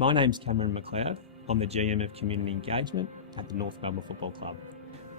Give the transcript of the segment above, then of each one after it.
My name's Cameron McLeod. I'm the GM of Community Engagement at the North Melbourne Football Club.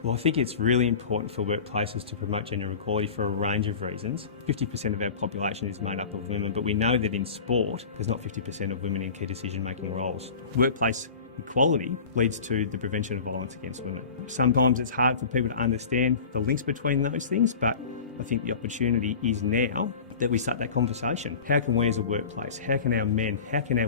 Well, I think it's really important for workplaces to promote gender equality for a range of reasons. 50% of our population is made up of women, but we know that in sport, there's not 50% of women in key decision-making roles. Workplace equality leads to the prevention of violence against women. Sometimes it's hard for people to understand the links between those things, but I think the opportunity is now that we start that conversation. How can we as a workplace, how can our men, how can our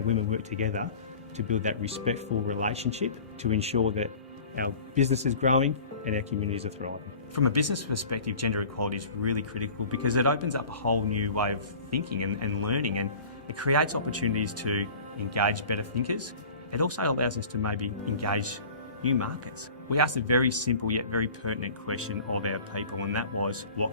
women work together to build that respectful relationship to ensure that our business is growing and our communities are thriving? From a business perspective, gender equality is really critical because it opens up a whole new way of thinking and learning, and it creates opportunities to engage better thinkers. It also allows us to maybe engage new markets. We asked a very simple yet very pertinent question of our people, and that was, what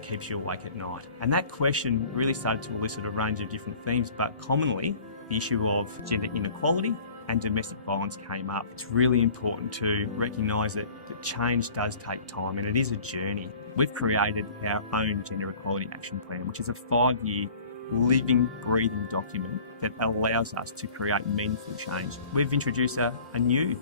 keeps you awake at night? And that question really started to elicit a range of different themes, but commonly the issue of gender inequality and domestic violence came up. It's really important to recognise that change does take time and it is a journey. We've created our own Gender Equality Action Plan, which is a 5-year living, breathing document that allows us to create meaningful change. We've introduced a new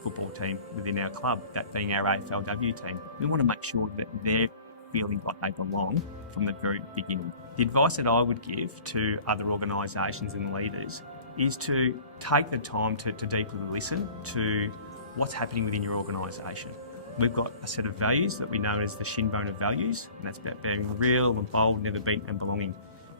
football team within our club, that being our AFLW team. We want to make sure that they're feeling like they belong from the very beginning. The advice that I would give to other organisations and leaders is to take the time to deeply listen to what's happening within your organisation. We've got a set of values that we know as the shinbone of values, and that's about being real and bold, never beaten and belonging.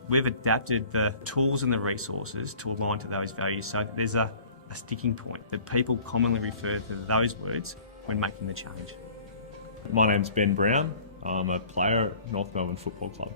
We've adapted the tools and the resources to align to those values so that there's a sticking point, that people commonly refer to those words when making the change. My name's Ben Brown. I'm a player at North Melbourne Football Club.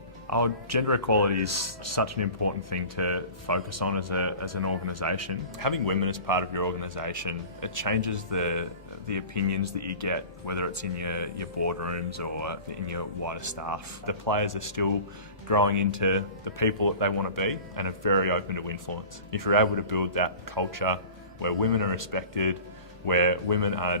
Gender equality is such an important thing to focus on as an organisation. Having women as part of your organisation, it changes the opinions that you get, whether it's in your boardrooms or in your wider staff. The players are still growing into the people that they want to be and are very open to influence. If you're able to build that culture where women are respected, where women are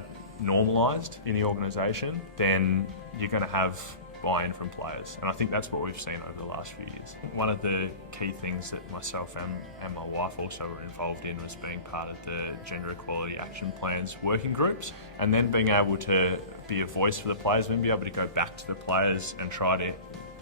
normalised in the organisation, then you're going to have buy-in from players, and I think that's what we've seen over the last few years. One of the key things that myself and my wife also were involved in was being part of the Gender Equality Action Plan's working groups, and then being able to be a voice for the players, and be able to go back to the players and try to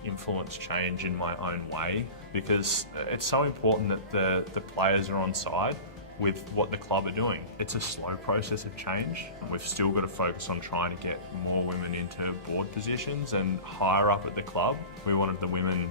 influence change in my own way, because it's so important that the players are on side with what the club are doing. It's a slow process of change. We've still got to focus on trying to get more women into board positions and higher up at the club. We wanted the women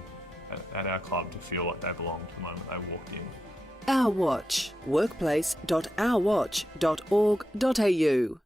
at our club to feel like they belonged the moment they walked in. Our Watch, workplace.ourwatch.org.au